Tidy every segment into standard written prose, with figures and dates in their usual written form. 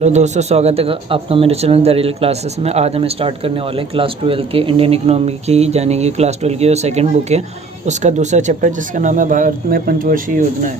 Hello दोस्तों, स्वागत है आपका मेरे चैनल द रियल क्लासेस में। आज हम स्टार्ट करने वाले हैं क्लास 12 के इंडियन इकोनॉमी की, यानी कि क्लास 12 की जो सेकंड बुक है उसका दूसरा चैप्टर, जिसका नाम है भारत में पंचवर्षीय योजना है।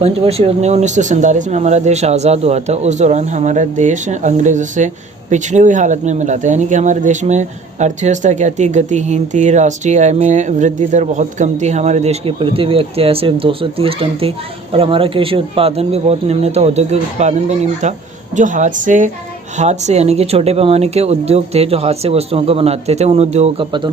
पंचवर्षीय योजना 1947 में हमारा देश आज़ाद हुआ था। उस दौरान हमारा देश अंग्रेज़ों से पिछड़ी हुई हालत में मिला था, यानी कि हमारे देश में अर्थव्यवस्था क्या थी, गतिहीन थी। राष्ट्रीय आय में वृद्धि दर बहुत कम थी। हमारे देश की प्रति व्यक्ति आय सिर्फ 230 टन थी और हमारा कृषि उत्पादन भी बहुत निम्न था। औद्योगिक उत्पादन भी निम्न था। जो हाथ से यानी कि छोटे पैमाने के उद्योग थे, जो हाथ से वस्तुओं को बनाते थे, उन उद्योगों का पतन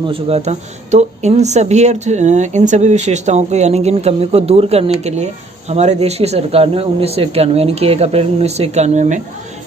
हो चुका था। तो इन सभी विशेषताओं को, यानी कि इन कमी को दूर करने के लिए हमारे देश की सरकार ने 1991 यानी कि 1 अप्रैल 1991 में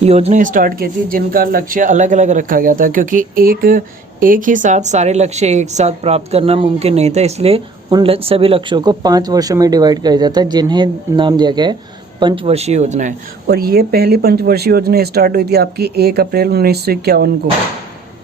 योजना स्टार्ट की थी, जिनका लक्ष्य अलग अलग रखा गया था, क्योंकि एक ही साथ सारे लक्ष्य एक साथ प्राप्त करना मुमकिन नहीं था। इसलिए उन सभी लक्ष्यों को 5 वर्षों में डिवाइड किया जाता है, जिन्हें नाम दिया गया है पंचवर्षीय योजना है। और ये पहली पंचवर्षीय योजना स्टार्ट हुई थी आपकी 1 अप्रैल 1951 को।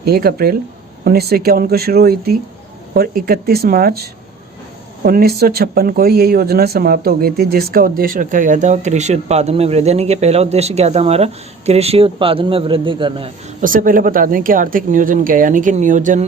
1 अप्रैल 1951 को शुरू हुई थी और 31 मार्च 1956 को ये योजना समाप्त हो गई थी, जिसका उद्देश्य रखा गया था कृषि उत्पादन में वृद्धि। यानी कि पहला उद्देश्य क्या था हमारा, कृषि उत्पादन में वृद्धि करना है। उससे पहले बता दें कि आर्थिक नियोजन क्या है। यानी कि नियोजन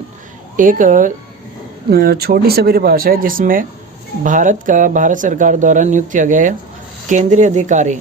एक छोटी सी परिभाषा है, जिसमें भारत सरकार द्वारा नियुक्त किया गया है केंद्रीय अधिकारी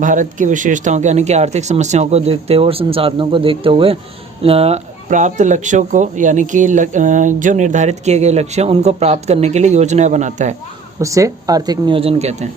भारत की विशेषताओं के, यानी कि आर्थिक समस्याओं को देखते हुए और संसाधनों को देखते हुए प्राप्त लक्ष्यों को, यानी कि जो निर्धारित किए गए लक्ष्य उनको प्राप्त करने के लिए योजनाएं बनाता है। उससे आर्थिक नियोजन कहते हैं।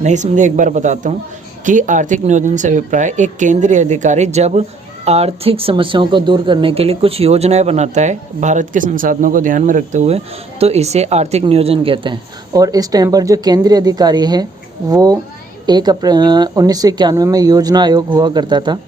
नहीं समझे, एक बार बताता हूँ कि आर्थिक नियोजन से अभिप्राय एक केंद्रीय अधिकारी जब आर्थिक समस्याओं को दूर करने के लिए कुछ योजनाएं बनाता है भारत के संसाधनों को ध्यान में रखते हुए, तो इसे आर्थिक नियोजन कहते हैं। और इस टाइम पर जो केंद्रीय अधिकारी है वो 1 अप्रैल 1991 में योजना आयोग हुआ करता था,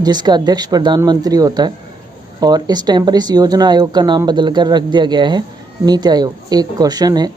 जिसका अध्यक्ष प्रधानमंत्री होता है। और इस टाइम पर इस योजना आयोग का नाम बदलकर रख दिया गया है नीति आयोग। एक क्वेश्चन है,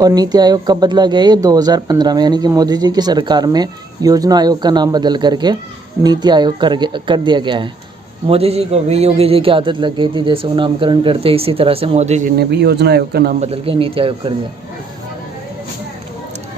और नीति आयोग कब बदला गया? ये 2015 में, यानी कि मोदी जी की सरकार में योजना आयोग का नाम बदल करके नीति आयोग कर दिया गया है। मोदी जी को भी योगी जी की आदत लग गई थी, जैसे वो नामकरण करते, इसी तरह से मोदी जी ने भी योजना आयोग का नाम बदल के नीति आयोग कर दिया।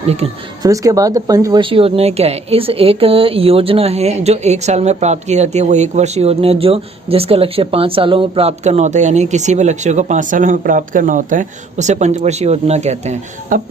लेकिन फिर उसके बाद पंचवर्षीय योजनाएं क्या है? इस एक योजना है जो 1 साल में प्राप्त की जाती है, वो 1 वर्षीय योजना है, जिसका लक्ष्य 5 सालों में प्राप्त करना होता है। यानी किसी भी लक्ष्य को 5 सालों में प्राप्त करना होता है, उसे पंचवर्षीय योजना कहते हैं। अब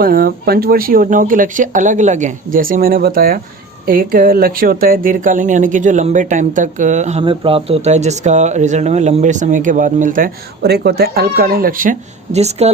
पंचवर्षीय योजनाओं के लक्ष्य अलग अलग हैं। जैसे मैंने बताया, एक लक्ष्य होता है दीर्घकालीन, यानी कि जो लंबे टाइम तक हमें प्राप्त होता है, जिसका रिजल्ट हमें लंबे समय के बाद मिलता है। और एक होता है अल्पकालीन लक्ष्य, जिसका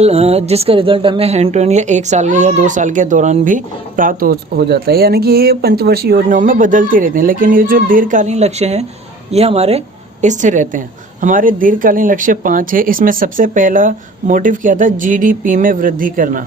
रिजल्ट हमें हैंड टू हैंड या 1 साल या 2 साल के दौरान भी प्राप्त हो जाता है। यानी कि ये पंचवर्षीय योजनाओं में बदलती रहती हैं। लेकिन ये जो दीर्घकालीन लक्ष्य हैं ये हमारे स्थिर रहते हैं। हमारे दीर्घकालीन लक्ष्य 5 है। इसमें सबसे पहला मोटिव क्या था? जीडीपी में वृद्धि करना।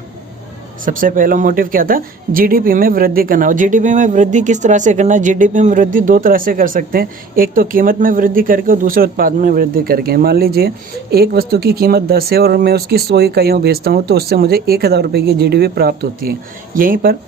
सबसे पहला मोटिव क्या था? जीडीपी में वृद्धि करना। और जीडीपी में वृद्धि किस तरह से करना? जीडीपी में वृद्धि 2 तरह से कर सकते हैं। एक तो कीमत में वृद्धि करके और दूसरा उत्पादन में वृद्धि करके। मान लीजिए एक वस्तु की कीमत 10 है और मैं उसकी 100 इकाइयों बेचता हूँ, तो उससे मुझे 1000 रुपये की जीडीपी प्राप्त होती है। यहीं पर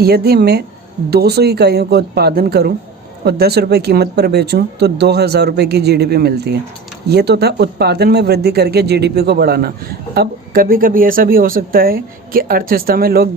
यदि मैं 200 इकाइयों को उत्पादन करूँ और 10 रुपये कीमत पर बेचूँ तो 2000 रुपये की जीडीपी मिलती है। ये तो था उत्पादन में वृद्धि करके जीडीपी को बढ़ाना। अब कभी कभी ऐसा भी हो सकता है कि अर्थव्यवस्था में लोग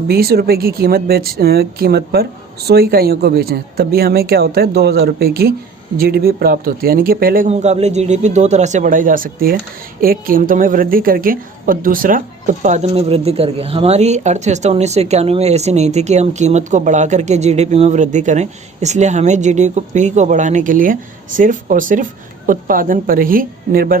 20 रुपये की कीमत पर 100 इकाइयों को बेचें, तब भी हमें क्या होता है? 2000 रुपये की जीडीपी प्राप्त होती है। यानी कि पहले के मुकाबले जीडीपी 2 तरह से बढ़ाई जा सकती है, एक कीमतों में वृद्धि करके और दूसरा उत्पादन में वृद्धि करके। हमारी अर्थव्यवस्था 1991 में ऐसी नहीं थी कि हम कीमत को बढ़ा करके जीडीपी में वृद्धि करें। इसलिए हमें जीडीपी को बढ़ाने के लिए सिर्फ और सिर्फ उत्पादन पर ही निर्भर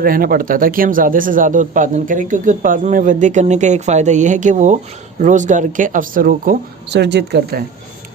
रहना पड़ता था कि हम ज़्यादा से ज़्यादा उत्पादन करें, क्योंकि उत्पादन में वृद्धि करने का एक फ़ायदा ये है कि वो रोज़गार के अवसरों को सृजित करता है।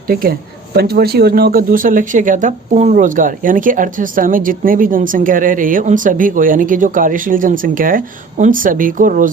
ठीक है। पंचवर्षीय योजनाओं का दूसरा लक्ष्य क्या था? पूर्ण रोजगार। यानी कि अर्थव्यवस्था में जितने भी जनसंख्या रह रही है उन सभी को, यानी कि जो कार्यशील जनसंख्या है उन सभी को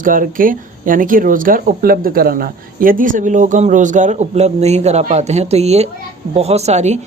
यानी कि रोजगार उपलब्ध कराना। यदि सभी लोगों को हम रोजगार उपलब्ध नहीं करा पाते हैं तो ये बहुत सारी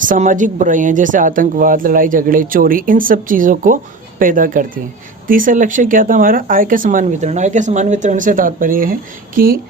सामाजिक बुराइयां, जैसे आतंकवाद, लड़ाई झगड़े, चोरी, इन सब चीज़ों को पैदा करती हैं। तीसरा लक्ष्य क्या था हमारा? आय का समान वितरण। आय के समान वितरण से तात्पर्य है कि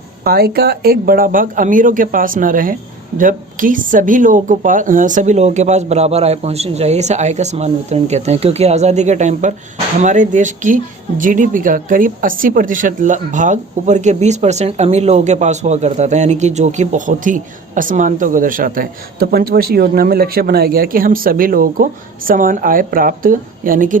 आय का एक बड़ा भाग अमीरों के पास ना रहे जबकि सभी लोगों के पास बराबर आय पहुंचनी चाहिए। इसे आय का समान वितरण कहते हैं, क्योंकि आज़ादी के टाइम पर हमारे देश की जीडीपी का करीब 80% भाग ऊपर के 20% अमीर लोगों के पास हुआ करता था, यानी कि जो कि बहुत ही असमानता को दर्शाता है। तो पंचवर्षीय योजना में लक्ष्य बनाया गया कि हम सभी लोगों को समान आय प्राप्त यानी कि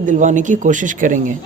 दिलवाने की कोशिश करेंगे।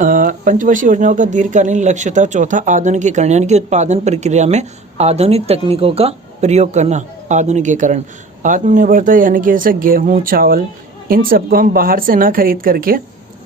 पंचवर्षीय योजनाओं का दीर्घकालीन लक्ष्य था चौथा, आधुनिकीकरण, यानी कि उत्पादन प्रक्रिया में आधुनिक तकनीकों का प्रयोग करना, आधुनिकीकरण। आत्मनिर्भरता, यानी कि जैसे गेहूँ, चावल, इन सबको हम बाहर से ना खरीद करके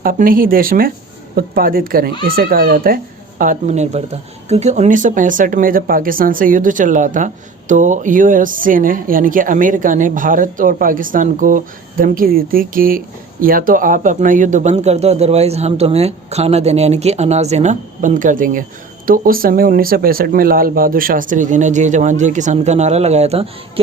अपने ही देश में उत्पादित करें, इसे कहा जाता है आत्मनिर्भरता। क्योंकि 1965 में जब पाकिस्तान से युद्ध चल रहा था तो यूएसए ने, यानी कि अमेरिका ने भारत और पाकिस्तान को धमकी दी थी कि या तो आप अपना युद्ध बंद कर दो, अदरवाइज़ हम तुम्हें खाना देने यानी कि अनाज देना बंद कर देंगे। तो उस समय 1965 में लाल बहादुर शास्त्री जी ने जय जवान जय किसान का नारा लगाया था कि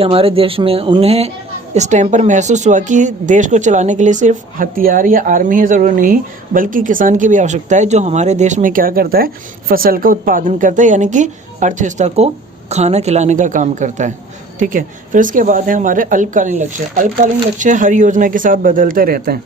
हमारे देश में, उन्हें इस टाइम पर महसूस हुआ कि देश को चलाने के लिए सिर्फ हथियार या आर्मी ही ज़रूरी नहीं, बल्कि किसान की भी आवश्यकता है, जो हमारे देश में क्या करता है, फसल का उत्पादन करता है, यानी कि अर्थव्यवस्था को खाना खिलाने का काम करता है। ठीक है, फिर उसके बाद है हमारे अल्पकालीन लक्ष्य। अल्पकालीन लक्ष्य हर योजना के साथ बदलते रहते हैं।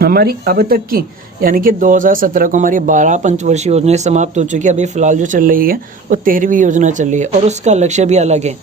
हमारी अब तक की, यानी कि 2017 को हमारी 12 पंचवर्षीय योजनाएं समाप्त हो चुकी है। अभी फ़िलहाल जो चल रही है वो 13वीं योजना चल रही है और उसका लक्ष्य भी अलग है।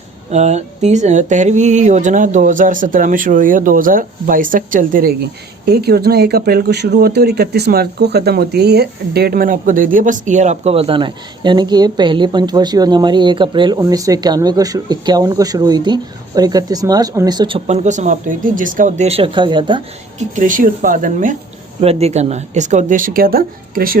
13वीं योजना 2017 में शुरू हुई है, 2022 तक चलती रहेगी। एक योजना 1 अप्रैल को शुरू होती है और 31 मार्च को ख़त्म होती है। ये डेट मैंने आपको दे दी है, बस ईयर आपको बताना है। यानी कि ये पहली पंचवर्षीय योजना हमारी 1 अप्रैल 1951 को शुरू हुई थी और 31 मार्च 1956 को समाप्त हुई थी, जिसका उद्देश्य रखा गया था कि कृषि उत्पादन में वृद्धि करना। इसका उद्देश्य क्या था? कृषि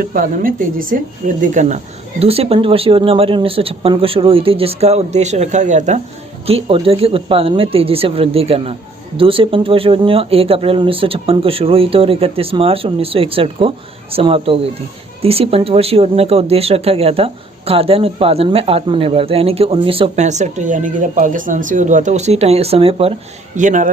उत्पादन में तेज़ी से वृद्धि करना। दूसरी पंचवर्षीय योजना हमारी 1956 को शुरू हुई थी, जिसका उद्देश्य रखा गया था कि औद्योगिक उत्पादन में तेज़ी से वृद्धि करना। दूसरी पंचवर्षीय योजना 1 अप्रैल 1956 को शुरू हुई थी और 31 मार्च 1961 को समाप्त हो गई थी। तीसरी पंचवर्षीय योजना का उद्देश्य रखा गया था खाद्यान्न उत्पादन में आत्मनिर्भरता, यानी कि 1965, यानी कि जब पाकिस्तान से युद्ध हुआ था उसी समय पर यह नारा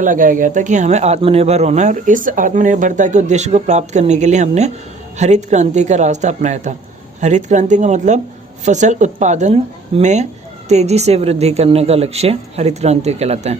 लगाया गया था कि हमें आत्मनिर्भर होना है। और इस आत्मनिर्भरता के उद्देश्य को प्राप्त करने के लिए हमने हरित क्रांति का रास्ता अपनाया था। हरित क्रांति का मतलब फसल उत्पादन में तेज़ी से वृद्धि करने का लक्ष्य हरित क्रांति कहलाता है।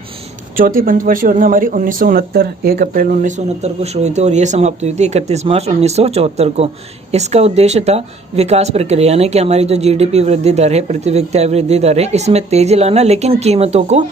चौथी पंचवर्षीय योजना हमारी 1969 1 अप्रैल 1969 को शुरू हुई थी और ये समाप्त हुई थी 31 मार्च 1974 को। इसका उद्देश्य था विकास प्रक्रिया, यानी कि हमारी जो जीडीपी वृद्धि दर है, प्रति व्यक्ति आय वृद्धि दर है, इसमें तेजी लाना, लेकिन कीमतों को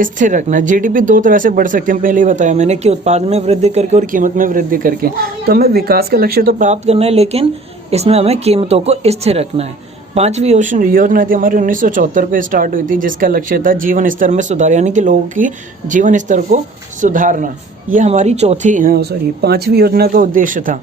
स्थिर रखना। जीडीपी 2 तरह से बढ़ सकती है, पहले ही बताया मैंने कि उत्पादन में वृद्धि करके और कीमत में वृद्धि करके। तो हमें विकास का लक्ष्य तो प्राप्त करना है, लेकिन इसमें हमें कीमतों को स्थिर रखना है। 5वीं योजना थी हमारी 1974 को स्टार्ट हुई थी, जिसका लक्ष्य था जीवन स्तर में सुधार, यानी कि लोगों की जीवन स्तर को सुधारना। ये हमारी 5वीं योजना का उद्देश्य था।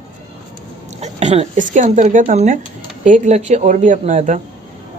इसके अंतर्गत हमने एक लक्ष्य और भी अपनाया था।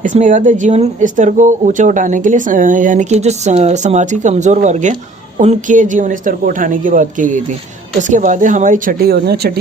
इसमें कहा था जीवन स्तर को ऊंचा उठाने के लिए, यानी कि जो समाज के कमज़ोर वर्ग है उनके जीवन स्तर को उठाने की बात की गई थी। उसके बाद है हमारी छठी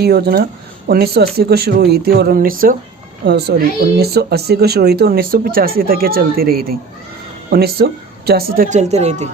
योजना 1980 को शुरू हुई थी और 1980 को शुरू हुई तो 1985 तक ये चलती रही थी। 1985 तक चलती रही थी।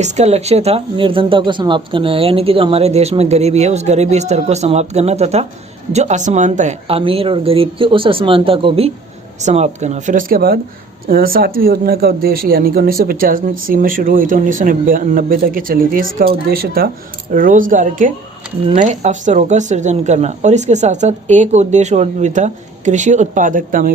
इसका लक्ष्य था निर्धनता को समाप्त करना, यानी कि जो हमारे देश में गरीबी है उस गरीबी स्तर को समाप्त करना तथा जो असमानता है अमीर और गरीब की, उस असमानता को भी समाप्त करना। फिर उसके बाद 7वीं योजना का उद्देश्य, यानी कि 1985 में शुरू हुई तो 1990 तक ये चली थी। इसका उद्देश्य था रोजगार के नए अवसरों का सृजन करना और इसके साथ साथ एक उद्देश्य और भी था, कृषि उत्पादकता में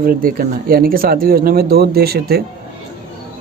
वृद्धि करना। यानी कि 7वीं योजना में 2 उद्देश्य थे,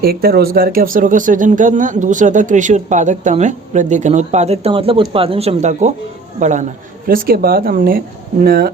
एक था रोजगार के अवसरों का सृजन करना, दूसरा था कृषि उत्पादकता में वृद्धि करना। उत्पादकता मतलब उत्पादन क्षमता को बढ़ाना। फिर उसके बाद हमने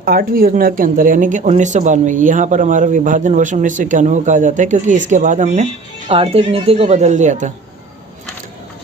8वीं योजना के अंदर, यानी कि 1992, यहाँ पर हमारा विभाजन वर्ष 1991 को कहा जाता है, क्योंकि इसके बाद हमने आर्थिक नीति को बदल दिया था।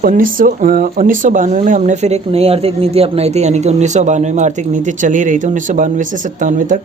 1992 में हमने फिर एक नई आर्थिक नीति अपनाई थी, यानी कि 1992 में आर्थिक नीति चली रही थी। 1992 से 97 तक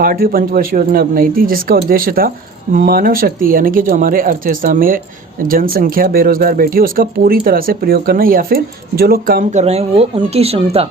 8वीं पंचवर्षीय योजना अपनाई थी, जिसका उद्देश्य था मानव शक्ति, यानी कि जो हमारे अर्थव्यवस्था में जनसंख्या बेरोजगार बैठी है उसका पूरी तरह से प्रयोग करना, या फिर जो लोग काम कर रहे हैं वो उनकी क्षमता,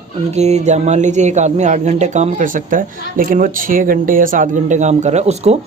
मान लीजिए एक आदमी 8 घंटे काम कर सकता है लेकिन वो 6 घंटे या 7 घंटे काम कर रहा है, उसको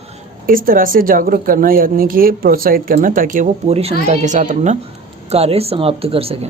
इस तरह से जागरूक करना, यानी कि प्रोत्साहित करना, ताकि वो पूरी क्षमता के साथ अपना कार्य समाप्त कर सकें।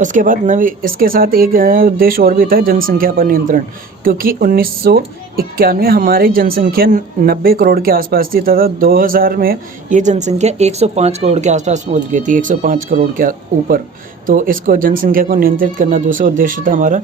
उसके बाद इसके साथ एक उद्देश्य और भी था, जनसंख्या पर नियंत्रण, क्योंकि 1991 हमारी जनसंख्या 90 करोड़ के आसपास थी तथा 2000 में ये जनसंख्या 105 करोड़ के आसपास पहुंच गई थी, 105 करोड़ के ऊपर। तो इसको जनसंख्या को नियंत्रित करना दूसरा उद्देश्य था हमारा।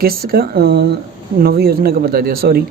किसका? 9वीं योजना का बता दिया, सॉरी।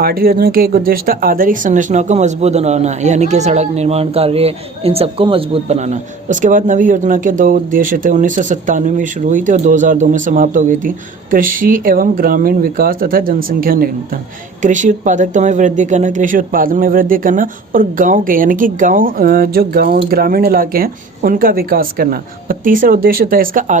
8वीं योजना के एक उद्देश्य था आधारिक संरचनाओं को मजबूत बनाना, यानी कि सड़क निर्माण कार्य, इन सबको मजबूत बनाना। उसके बाद 9वीं योजना के 2 उद्देश्य थे, 1997 में शुरू हुई थी और 2002 में समाप्त हो गई थी। कृषि एवं ग्रामीण विकास तथा जनसंख्या नियंत्रण, कृषि उत्पादकता में वृद्धि करना, कृषि उत्पादन में वृद्धि करना और गाँव के, यानी कि जो गाँव ग्रामीण इलाके हैं उनका विकास करना। और तीसरा उद्देश्य था इसका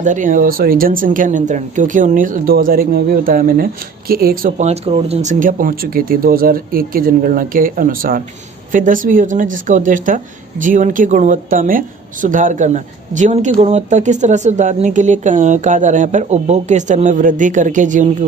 जनसंख्या नियंत्रण, क्योंकि 2001 में भी बताया मैंने कि 105 करोड़ जनसंख्या पहुंच चुकी थी 2001 की जनगणना के अनुसार। फिर 10वीं योजना जिसका उद्देश्य था जीवन की गुणवत्ता में सुधार करना। जीवन की गुणवत्ता किस तरह से सुधारने के लिए कहा जा रहा है यहाँ पर? उपभोग के स्तर में वृद्धि करके जीवन की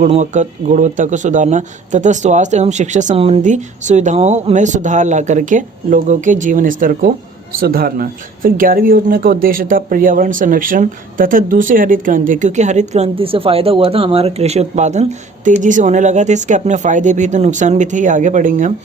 गुणवत्ता को सुधारना तथा स्वास्थ्य एवं शिक्षा संबंधी सुविधाओं में सुधार ला करके लोगों के जीवन स्तर को सुधारना। फिर 11वीं योजना का उद्देश्य था पर्यावरण संरक्षण तथा दूसरी हरित क्रांति, क्योंकि हरित क्रांति से फ़ायदा हुआ था, हमारा कृषि उत्पादन तेज़ी से होने लगा था। इसके अपने फ़ायदे भी थे, नुकसान भी थे, ये आगे पढ़ेंगे हम।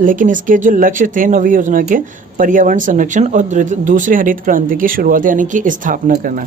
लेकिन इसके जो लक्ष्य थे 9वीं योजना के, पर्यावरण संरक्षण और दूसरी हरित क्रांति की शुरुआत यानी कि स्थापना करना।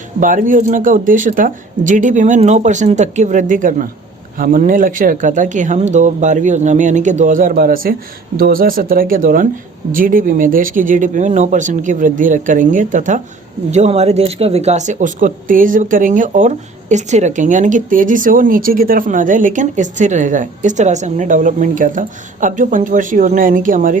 12वीं योजना का उद्देश्य था GDP में 9% तक की वृद्धि करना। हमने लक्ष्य रखा था कि हम 12वीं योजना में यानी कि 2012 से 2017 के दौरान GDP में, देश की GDP में 9% की वृद्धि करेंगे तथा जो हमारे देश का विकास है उसको तेज़ करेंगे और स्थिर रखेंगे, यानी कि तेज़ी से वो नीचे की तरफ ना जाए लेकिन स्थिर रह जाए। इस तरह से हमने डेवलपमेंट किया था। अब जो पंचवर्षीय योजना यानी कि हमारी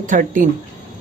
13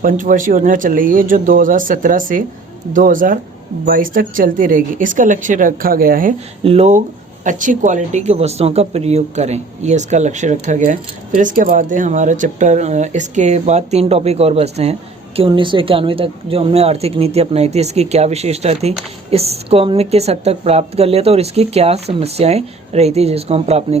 पंचवर्षीय योजना चल रही है जो 2017 से 2022 तक चलती रहेगी, इसका लक्ष्य रखा गया है लोग अच्छी क्वालिटी की वस्तुओं का प्रयोग करें, ये इसका लक्ष्य रखा गया है। फिर इसके बाद है हमारा चैप्टर, इसके बाद 3 टॉपिक और बचते हैं कि 1991 तक जो हमने आर्थिक नीति अपनाई थी इसकी क्या विशेषता थी, इसको हमने किस हद तक प्राप्त कर लिया था और इसकी क्या समस्याएं रही थी जिसको हम प्राप्त नहीं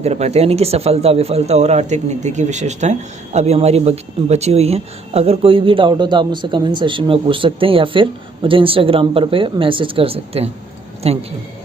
कर पाए थे, यानी कि सफलता, विफलता और आर्थिक नीति की विशेषताएं अभी हमारी बची हुई हैं। अगर कोई भी डाउट हो तो आप मुझसे कमेंट सेक्शन में पूछ सकते हैं या फिर मुझे इंस्टाग्राम पर मैसेज कर सकते हैं। Thank you.